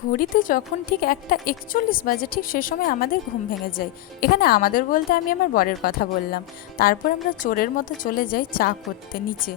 ঘড়িতে যখন ঠিক 1:41 বাজে ঠিক সে সময় আমাদের ঘুম ভেঙে যায়। এখানে আমাদের বলতে আমি আমার বরের কথা বললাম। তারপর আমরা চোরের মতো চলে যাই চা করতে নিচে।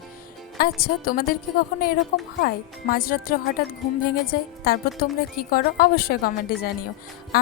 আচ্ছা, তোমাদের কি কখনো এরকম হয় মাঝরাত্রে হঠাৎ ঘুম ভেঙে যায়? তারপর তোমরা কি করো অবশ্যই কমেন্টে জানিও।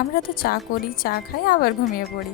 আমরা তো চা করি, চা খাই, আবার ঘুমিয়ে পড়ি।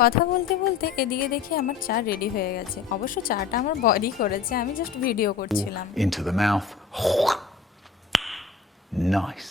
কথা বলতে বলতে এদিকে দেখি আমার চা রেডি হয়ে গেছে। অবশ্য চাটা আমার বরই করেছে, আমি জাস্ট ভিডিও করছিলাম। into the mouth. Nice.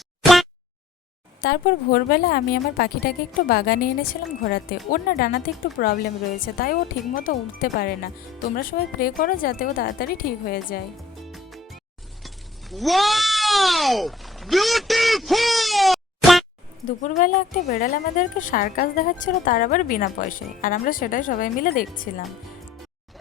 তারপর ভোরবেলা আমি আমার পাখিটাকে একটু বাগানে এনেছিলাম ঘোরাতে। ওর না ডানাতে একটু প্রবলেম রয়েছে, তাই ও ঠিকমতো উঠতে পারে না। তোমরা সবাই প্রে করো যাতে ও তাড়াতাড়ি ঠিক হয়ে যায়। Wow! Beautiful! দুপুরবেলা একটা বেড়াল আমাদেরকে সার্কাস দেখাচ্ছিল, তার আবার বিনা পয়সায়, আর আমরা সেটাই সবাই মিলে দেখছিলাম।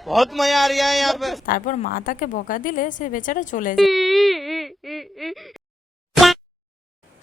बहुत मजा आ रहा है यहाँ पे। তারপর মা তাকে বকা দিলে সে বেচারা চলে যায়।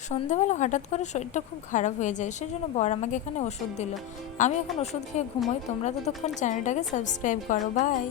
সন্ধ্যাবেলা হঠাৎ করে শরীরটা খুব খারাপ হয়ে যায়, সেজন্য বর আমাকে এখানে ওষুধ দিল। আমি এখন ওষুধ খেয়ে ঘুমোই। তোমরা ততক্ষণ চ্যানেলটাকে সাবস্ক্রাইব করো। বাই।